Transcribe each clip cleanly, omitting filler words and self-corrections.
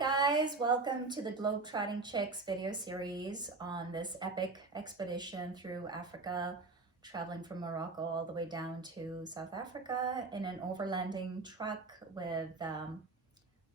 guys, welcome to the Globetrotting Chicks video series on this epic expedition through Africa, traveling from Morocco all the way down to South Africa in an overlanding truck with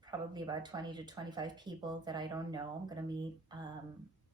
probably about 20 to 25 people that I don't know. I'm going to meet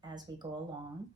as we go along.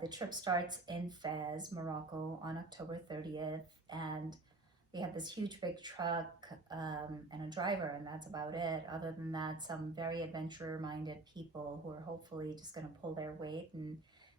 The trip starts in Fez, Morocco on October 30th, and we have this huge big truck and a driver, and that's about it. Other than that, some very adventure-minded people who are hopefully just going to pull their weight and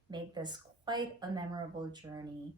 make this quite a memorable journey.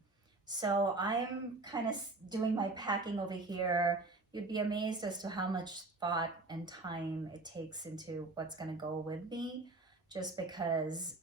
So I'm kind of doing my packing over here. You'd be amazed as to how much thought and time it takes into what's going to go with me, just because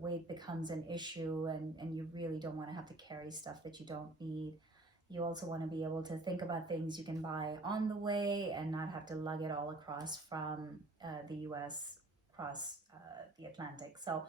weight becomes an issue and you really don't want to have to carry stuff that you don't need. You also want to be able to think about things you can buy on the way and not have to lug it all across from the US across the Atlantic. So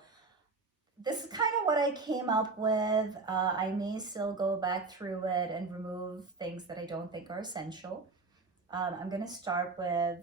this is kind of what I came up with. I may still go back through it and remove things that I don't think are essential. I'm going to start with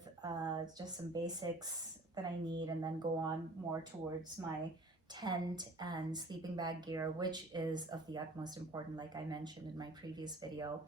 just some basics that I need and then go on more towards my tent and sleeping bag gear, which is of the utmost importance, like I mentioned in my previous video.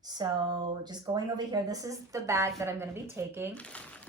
So just going over here, this is the bag that I'm going to be taking.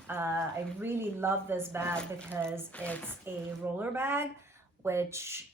I really love this bag because it's a roller bag, which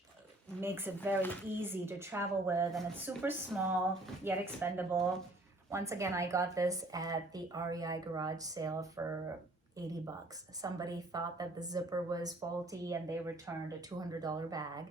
makes it very easy to travel with, and it's super small yet expendable. Once again, I got this at the REI garage sale for 80 bucks. Somebody thought that the zipper was faulty and they returned a $200 bag.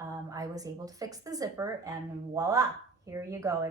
I was able to fix the zipper and voila, here you go.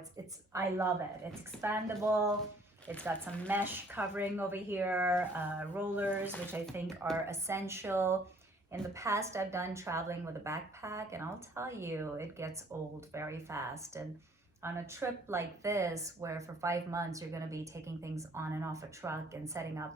I love it. It's expandable. It's got some mesh covering over here, rollers, which I think are essential. In the past, I've done traveling with a backpack, and I'll tell you, it gets old very fast. And on a trip like this, where for 5 months you're going to be taking things on and off a truck and setting up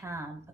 camp,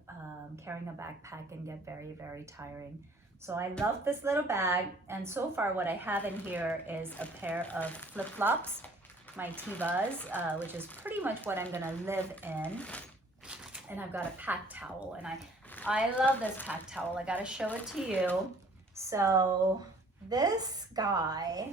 carrying a backpack can get very, very tiring. So I love this little bag, and so far what I have in here is a pair of flip-flops, my Tevas, which is pretty much what I'm going to live in. And I've got a pack towel, and I love this pack towel. I got to show it to you. So this guy,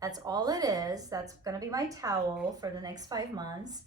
that's all it is. That's going to be my towel for the next 5 months.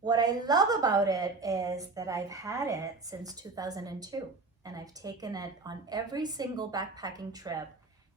What I love about it is that I've had it since 2002, and I've taken it on every single backpacking trip,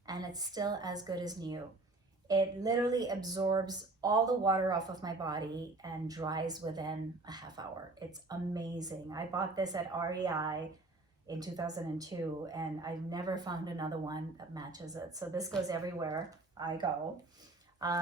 and it's still as good as new. It literally absorbs all the water off of my body and dries within a half hour. It's amazing. I bought this at REI in 2002, and I've never found another one that matches it. So this goes everywhere I go.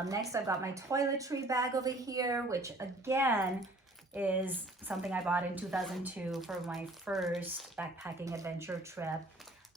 Next, I've got my toiletry bag over here, which again is something I bought in 2002 for my first backpacking adventure trip.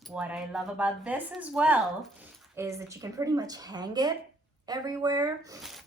What I love about this as well is that you can pretty much hang it everywhere,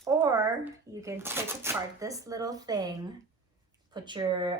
or you can take apart this little thing, put your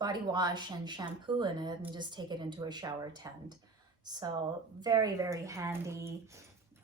body wash and shampoo in it, and just take it into a shower tent. So very, very handy.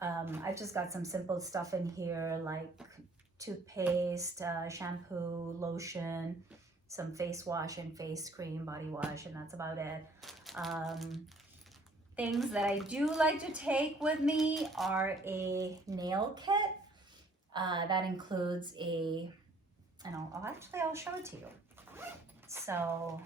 I've just got some simple stuff in here like toothpaste, shampoo, lotion, some face wash and face cream, body wash, and that's about it. Things that I do like to take with me are a nail kit. That includes I'll show it to you. So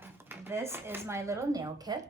this is my little nail kit,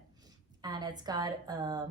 and it's got a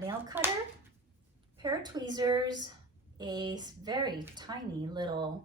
nail cutter, pair of tweezers, a very tiny little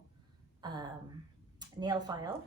nail file,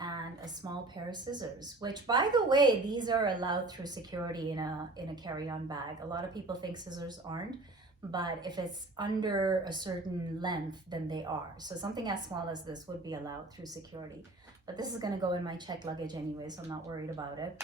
and a small pair of scissors, which, by the way, these are allowed through security in a carry-on bag. A lot of people think scissors aren't, but if it's under a certain length, then they are. So something as small as this would be allowed through security. But this is going to go in my checked luggage anyway, so I'm not worried about it.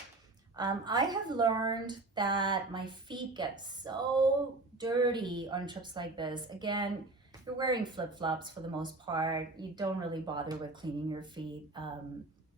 I have learned that my feet get so dirty on trips like this. Again, you're wearing flip-flops for the most part. You don't really bother with cleaning your feet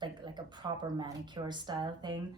like a proper manicure style thing.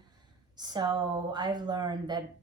So I've learned that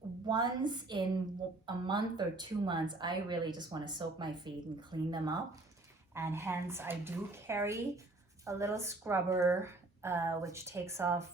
once in a month or 2 months, I really just want to soak my feet and clean them up. And hence I do carry a little scrubber which takes off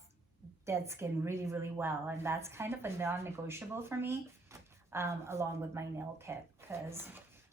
dead skin really, really well. And that's kind of a non-negotiable for me, along with my nail kit, because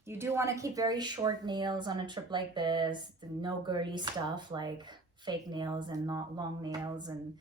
you do want to keep very short nails on a trip like this. No girly stuff like fake nails and not long nails and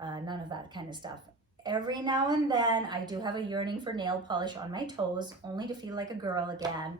none of that kind of stuff. Every now and then I do have a yearning for nail polish on my toes, only to feel like a girl again.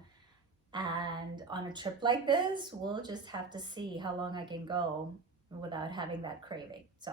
And on a trip like this, we'll just have to see how long I can go without having that craving. So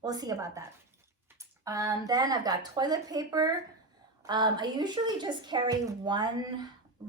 we'll see about that. Then I've got toilet paper. I usually just carry one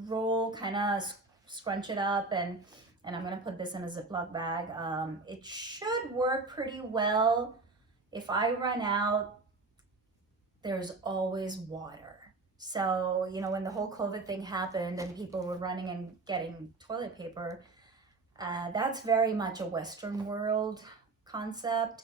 roll, kind of scrunch it up, and I'm gonna put this in a Ziploc bag. It should work pretty well. If I run out, there's always water. So, you know, when the whole COVID thing happened and people were running and getting toilet paper, that's very much a Western world concept.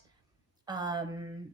In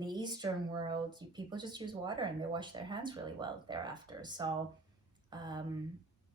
the Eastern world, people just use water and they wash their hands really well thereafter. So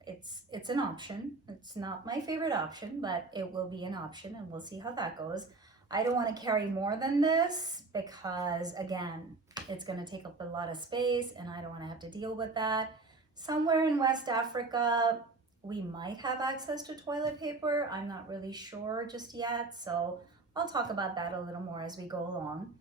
it's an option. It's not my favorite option, but it will be an option, and we'll see how that goes. I don't want to carry more than this because, again, it's going to take up a lot of space and I don't want to have to deal with that. Somewhere in West Africa, we might have access to toilet paper. I'm not really sure just yet, so I'll talk about that a little more as we go along.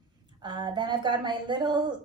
Then I've got my little,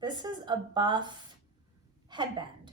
this is a buff headband.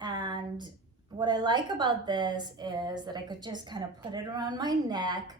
And what I like about this is that I could just kind of put it around my neck.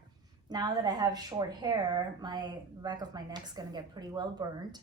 Now that I have short hair, my back of my neck's gonna get pretty well burnt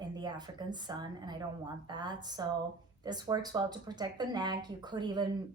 in the African sun, and I don't want that. So this works well to protect the neck. You could even,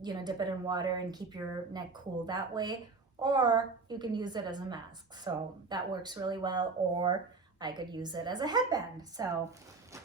you know, dip it in water and keep your neck cool that way, or you can use it as a mask. So that works really well, or I could use it as a headband. So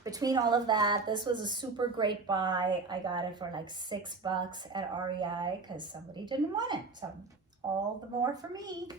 between all of that, this was a super great buy. I got it for like $6 at REI because somebody didn't want it. So all the more for me.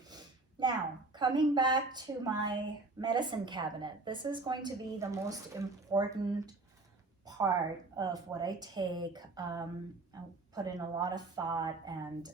Now, coming back to my medicine cabinet, this is going to be the most important part of what I take. I put in a lot of thought and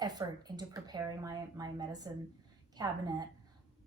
effort into preparing my medicine cabinet,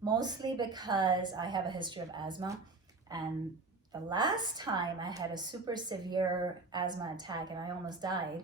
mostly because I have a history of asthma. And the last time I had a super severe asthma attack and I almost died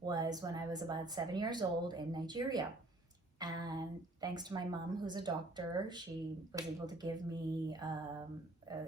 was when I was about 7 years old in Nigeria. And thanks to my mom, who's a doctor, she was able to give me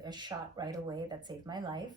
a shot right away that saved my life.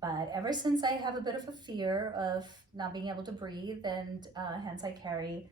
But ever since, I have a bit of a fear of not being able to breathe, and hence I carry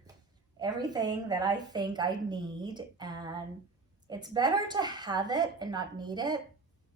everything that I think I need. And it's better to have it and not need it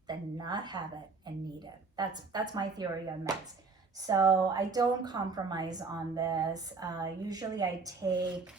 than not have it and need it. That's my theory on meds. So I don't compromise on this. Usually I take,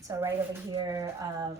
so right over here,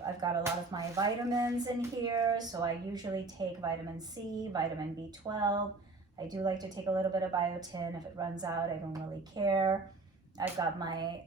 I've got a lot of my vitamins in here. So I usually take vitamin C, vitamin B12. I do like to take a little bit of biotin. If it runs out, I don't really care. I've got my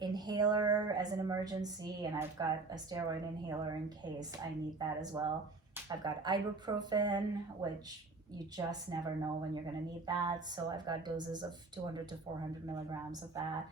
inhaler as an emergency, and I've got a steroid inhaler in case I need that as well. I've got ibuprofen, which you just never know when you're going to need that. So I've got doses of 200 to 400 milligrams of that.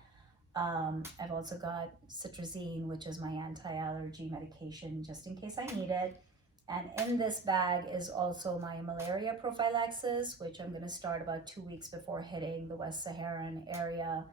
I've also got cetirizine, which is my anti-allergy medication, just in case I need it. And in this bag is also my malaria prophylaxis, which I'm going to start about 2 weeks before hitting the West Saharan area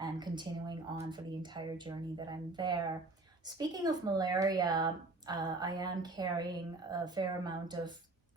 and continuing on for the entire journey that I'm there. Speaking of malaria, I am carrying a fair amount of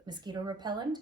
mosquito repellent,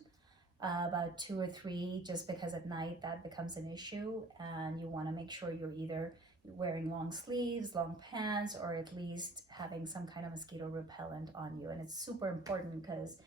about 2 or 3, just because at night that becomes an issue, and you want to make sure you're either wearing long sleeves, long pants, or at least having some kind of mosquito repellent on you. And it's super important because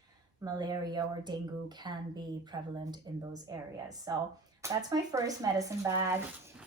malaria or dengue can be prevalent in those areas. So that's my first medicine bag.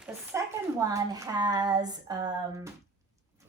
The second one has,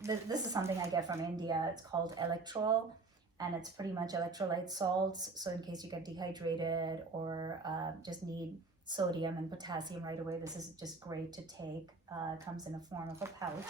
this is something I get from India. It's called Electrol, and it's pretty much electrolyte salts. So in case you get dehydrated or just need sodium and potassium right away, this is just great to take. It comes in a form of a pouch.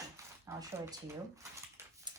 I'll show it to you.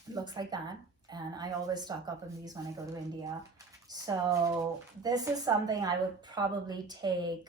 It looks like that. And I always stock up on these when I go to India. So this is something I would probably take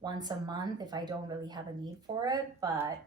once a month if I don't really have a need for it. But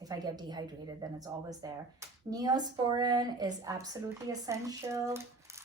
if I get dehydrated, then it's always there. Neosporin is absolutely essential.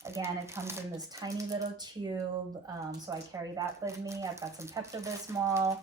Again, it comes in this tiny little tube, so I carry that with me. I've got some Pepto-Bismol,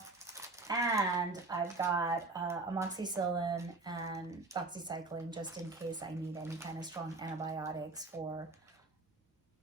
and I've got amoxicillin and doxycycline just in case I need any kind of strong antibiotics for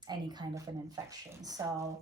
any kind of an infection. So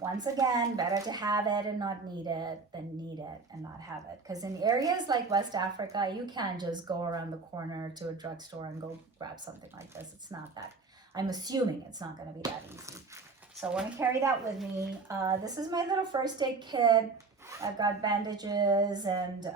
once again, better to have it and not need it than need it and not have it. Because in areas like West Africa, you can't just go around the corner to a drugstore and go grab something like this. It's not that. I'm assuming it's not going to be that easy. So I want to carry that with me. This is my little first aid kit. I've got bandages, and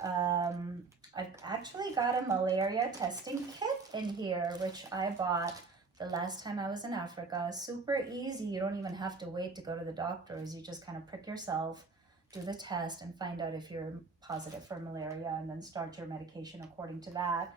I've actually got a malaria testing kit in here, which I bought the last time I was in Africa. Super easy. You don't even have to wait to go to the doctors. You just kind of prick yourself, do the test, and find out if you're positive for malaria, and then start your medication according to that.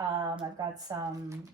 I've got some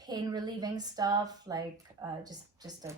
pain relieving stuff, like just a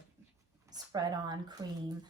spread on cream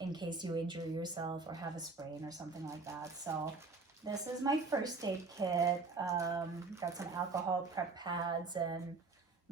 in case you injure yourself or have a sprain or something like that. So this is my first aid kit. Got some alcohol prep pads and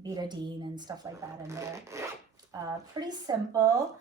betadine and stuff like that in there. Pretty simple.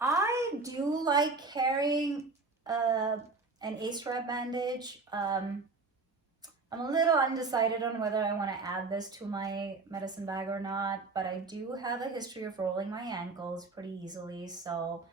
I do like carrying an ACE-RAB bandage. I'm a little undecided on whether I want to add this to my medicine bag or not, but I do have a history of rolling my ankles pretty easily, so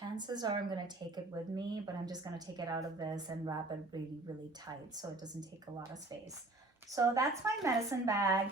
chances are I'm going to take it with me, but I'm just going to take it out of this and wrap it really, really tight so it doesn't take a lot of space. So that's my medicine bag.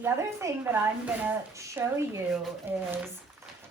The other thing that I'm going to show you is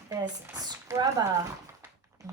this Scrubba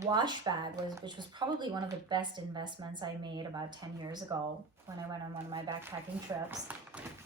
wash bag, which was probably one of the best investments I made about 10 years ago when I went on one of my backpacking trips.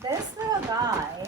This little guy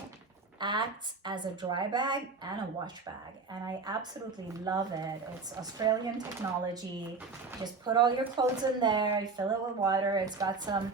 acts as a dry bag and a wash bag, and I absolutely love it. It's Australian technology. Just put all your clothes in there, you fill it with water. It's got some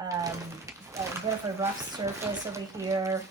a bit of a rough surface over here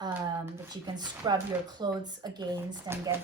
that you can scrub your clothes against and give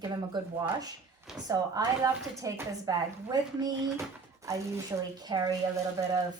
them a good wash. So I love to take this bag with me. I usually carry a little bit of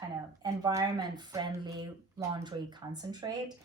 kind of environment-friendly laundry concentrate.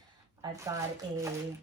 I've got a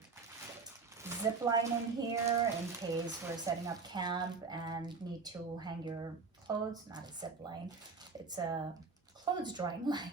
zip line in here in case we're setting up camp and need to hang your clothes. Not a zip line, it's a clothes drying line.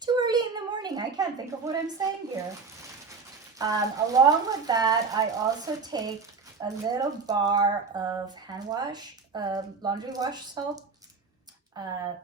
Too early in the morning, I can't think of what I'm saying here. Along with that, I also take a little bar of hand wash, laundry wash soap.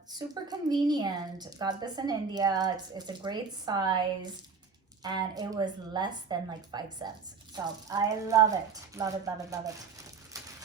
Super convenient. Got this in India. It's a great size, and it was less than like 5 cents. So I love it. Love it, love it, love it.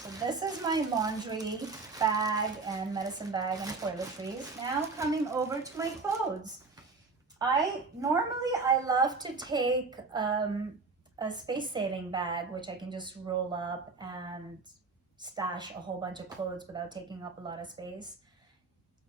So this is my laundry bag and medicine bag and toiletries. Now coming over to my clothes. I love to take a space-saving bag, which I can just roll up and stash a whole bunch of clothes without taking up a lot of space.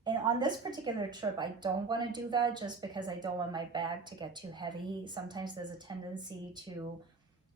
And on this particular trip, I don't want to do that just because I don't want my bag to get too heavy. Sometimes there's a tendency to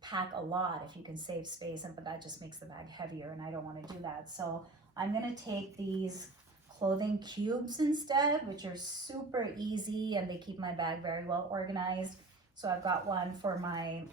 pack a lot if you can save space, but that just makes the bag heavier, and I don't want to do that. So I'm going to take these clothing cubes instead, which are super easy and they keep my bag very well organized. So I've got one for my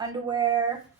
underwear.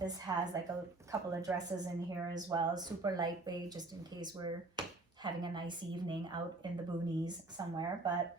This has like a couple of dresses in here as well, super lightweight, just in case we're having a nice evening out in the boonies somewhere. But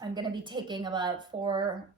I'm going to be taking about 4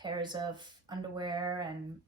pairs of underwear and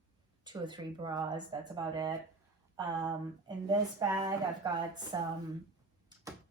2 or 3 bras. That's about it. In this bag, I've got some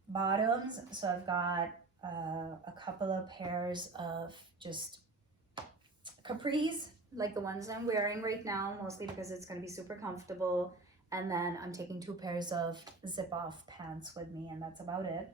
bottoms. So I've got a couple of pairs of just capris, like the ones I'm wearing right now, mostly because it's going to be super comfortable. And then I'm taking 2 pairs of zip-off pants with me, and that's about it.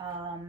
I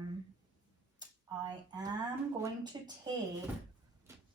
am going to take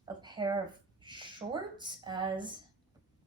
a pair of shorts as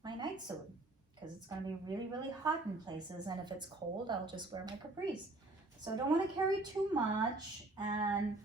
my night suit because it's going to be really, really hot in places, and if it's cold, I'll just wear my capris. So I don't want to carry too much, and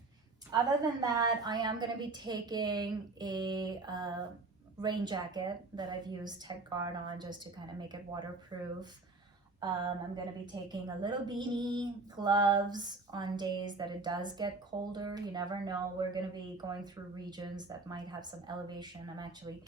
other than that, I am going to be taking a rain jacket that I've used TechGuard on just to kind of make it waterproof. I'm going to be taking a little beanie, gloves on days that it does get colder. You never know. We're going to be going through regions that might have some elevation. I'm actually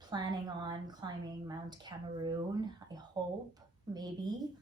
planning on climbing Mount Cameroon, I hope, maybe.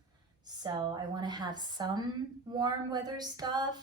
So I want to have some warm weather stuff.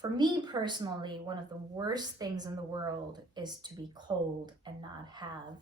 For me personally, one of the worst things in the world is to be cold and not have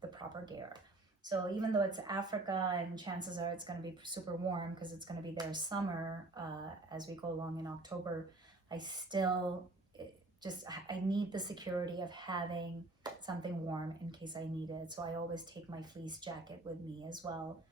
the proper gear. So even though it's Africa and chances are it's going to be super warm because it's going to be their summer as we go along in October, I still I need the security of having something warm in case I need it. So I always take my fleece jacket with me as well.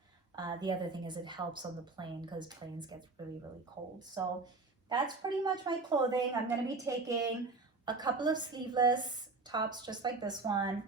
The other thing is it helps on the plane because planes get really, really cold. So that's pretty much my clothing. I'm going to be taking a couple of sleeveless tops just like this one.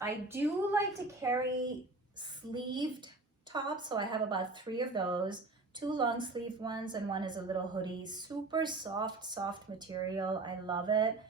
I do like to carry sleeved tops, so I have about 3 of those. 2 long sleeve ones and one is a little hoodie. Super soft material. I love it.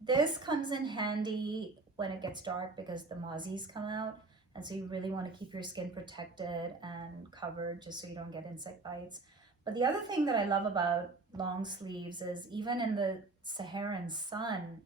This comes in handy when it gets dark because the mozzies come out, and so you really want to keep your skin protected and covered just so you don't get insect bites. But the other thing that I love about long sleeves is even in the Saharan sun,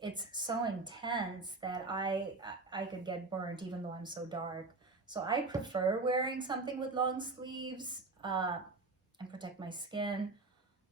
it's so intense that I could get burnt even though I'm so dark. So I prefer wearing something with long sleeves and protect my skin,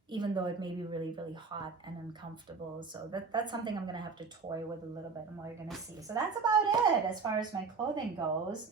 even though it may be really, really hot and uncomfortable. So that's something I'm gonna have to toy with a little bit and more you're gonna see. So that's about it as far as my clothing goes.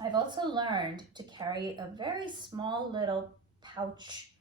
I've also learned to carry a very small little pouch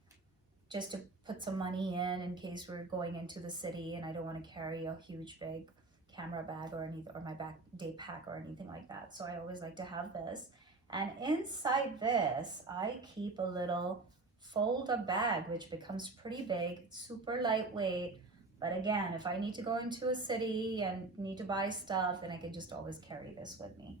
just to put some money in case we're going into the city and I don't want to carry a huge big camera bag or anything, or my back day pack or anything like that. So I always like to have this. And inside this, I keep a little fold-up bag, which becomes pretty big, super lightweight. But again, if I need to go into a city and need to buy stuff, then I can just always carry this with me.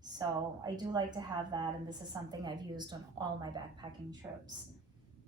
So I do like to have that, and this is something I've used on all my backpacking trips.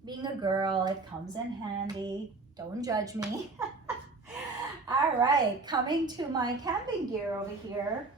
Being a girl, it comes in handy. Don't judge me. All right, coming to my camping gear over here.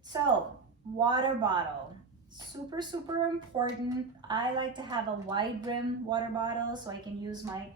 So water bottle, super important. I like to have a wide rim water bottle so I can use my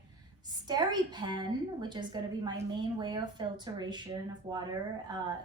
SteriPen, which is going to be my main way of filtration of water.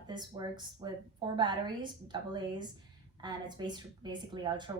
This works with 4 batteries, AA's, and it's basically ultra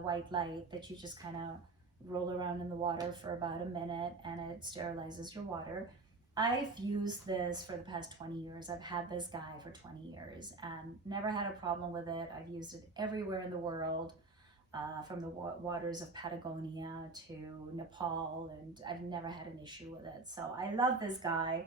white light that you just kind of roll around in the water for about a minute and it sterilizes your water. I've used this for the past 20 years. I've had this guy for 20 years and never had a problem with it. I've used it everywhere in the world, from the waters of Patagonia to Nepal, and I've never had an issue with it. So I love this guy.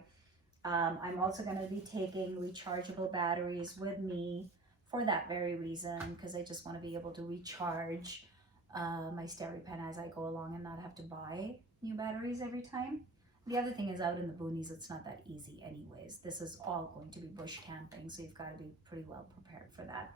I'm also going to be taking rechargeable batteries with me for that very reason, because I just want to be able to recharge my SteriPen as I go along and not have to buy new batteries every time. The other thing is, out in the boonies, it's not that easy anyways. This is all going to be bush camping, so you've got to be pretty well prepared for that.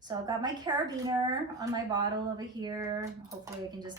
So I've got my carabiner on my bottle over here. Hopefully I can just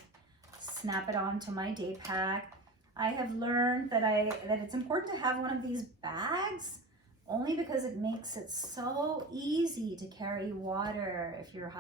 snap it onto my day pack. I have learned that it's important to have one of these bags, only because it makes it so easy to carry water if you're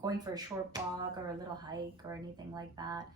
going for a short walk or a little hike or anything like that.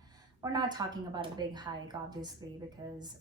We're not talking about a big hike, obviously, because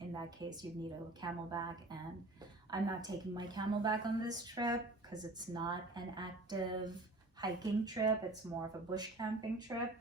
in that case you'd need a CamelBak, and I'm not taking my CamelBak on this trip because it's not an active hiking trip. It's more of a bush camping trip.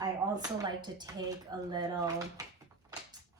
I also like to take a little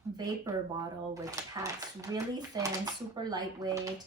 vapor bottle which packs really thin, super lightweight,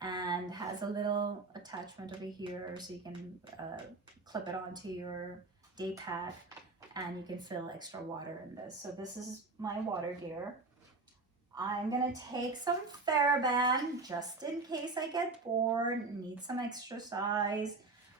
and has a little attachment over here so you can clip it onto your day pack, and you can fill extra water in this. So this is my water gear. I'm gonna take some TheraBand just in case I get bored, need some exercise.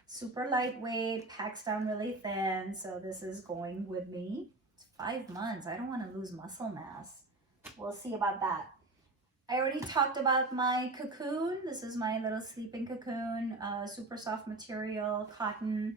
Super lightweight, packs down really thin, so this is going with me. It's 5 months. I don't want to lose muscle mass. We'll see about that. I already talked about my cocoon. This is my little sleeping cocoon, super soft material, cotton.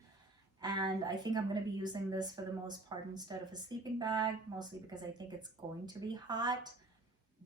And I think I'm going to be using this for the most part instead of a sleeping bag, mostly because I think it's going to be hot.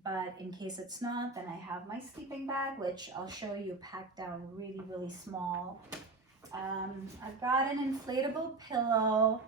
but in case it's not, then I have my sleeping bag, which I'll show you packed down really, really small. I've got an inflatable pillow.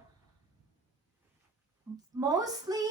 Mostly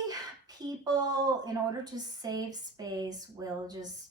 people, in order to save space, will just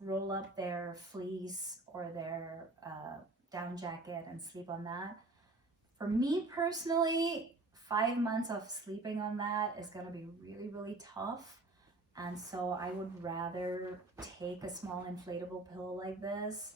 roll up their fleece or their down jacket and sleep on that. For me personally, 5 months of sleeping on that is going to be really, really tough. And so I would rather take a small inflatable pillow like this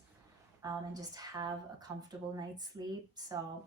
and just have a comfortable night's sleep. So,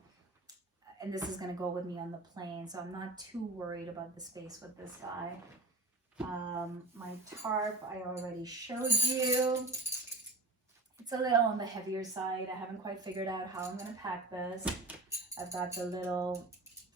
and this is going to go with me on the plane, so I'm not too worried about the space with this guy. My tarp I already showed you. It's a little on the heavier side. I haven't quite figured out how I'm going to pack this. I've got the little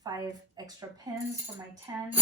5 extra pins for my tent.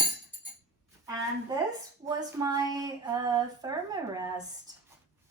And this was my Thermarest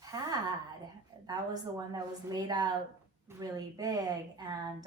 pad. That was the one that was laid out really big, and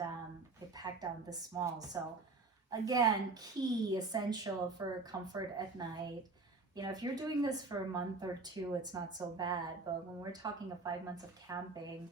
it packed down this small. So again, key, essential for comfort at night. You know, if you're doing this for a month or 2, it's not so bad. But when we're talking of 5 months of camping,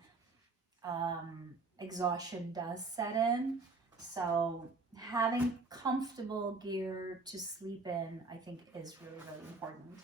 exhaustion does set in. So having comfortable gear to sleep in, I think, is really, really important.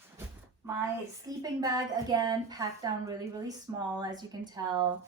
My sleeping bag, again, packed down really, really small, as you can tell.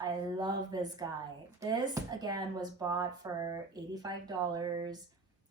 I love this guy. This, again, was bought for $85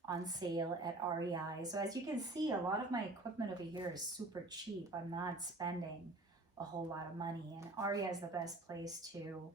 on sale at REI. So as you can see, a lot of my equipment over here is super cheap. I'm not spending a whole lot of money, and REI is the best place to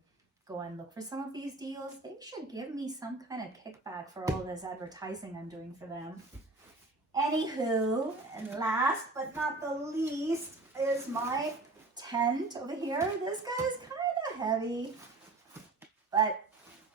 go and look for some of these deals. They should give me some kind of kickback for all this advertising I'm doing for them. Anywho, and last but not the least is my tent over here. This guy is kind of heavy, but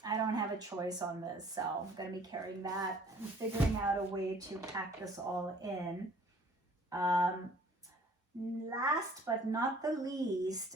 I don't have a choice on this, so I'm going to be carrying that and figuring out a way to pack this all in. Last but not the least,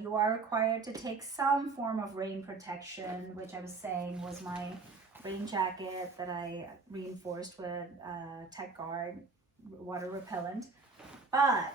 you are required to take some form of rain protection, which I was saying was my rain jacket that I reinforced with Tech Guard water repellent. But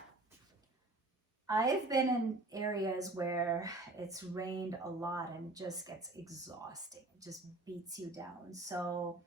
I've been in areas where it's rained a lot and it just gets exhausting. It just beats you down. So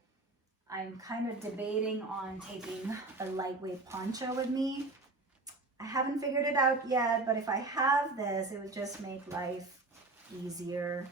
I'm kind of debating on taking a lightweight poncho with me. I haven't figured it out yet, but if I have this, it would just make life easier.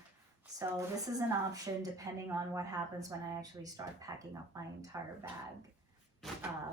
So this is an option depending on what happens when I actually start packing up my entire bag.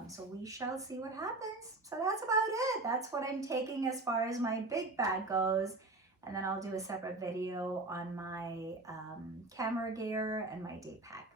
So we shall see what happens. So that's about it. That's what I'm taking as far as my big bag goes. And then I'll do a separate video on my camera gear and my day pack.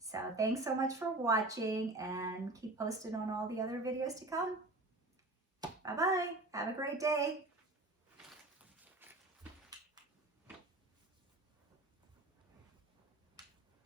So thanks so much for watching, and keep posted on all the other videos to come. Bye-bye. Have a great day.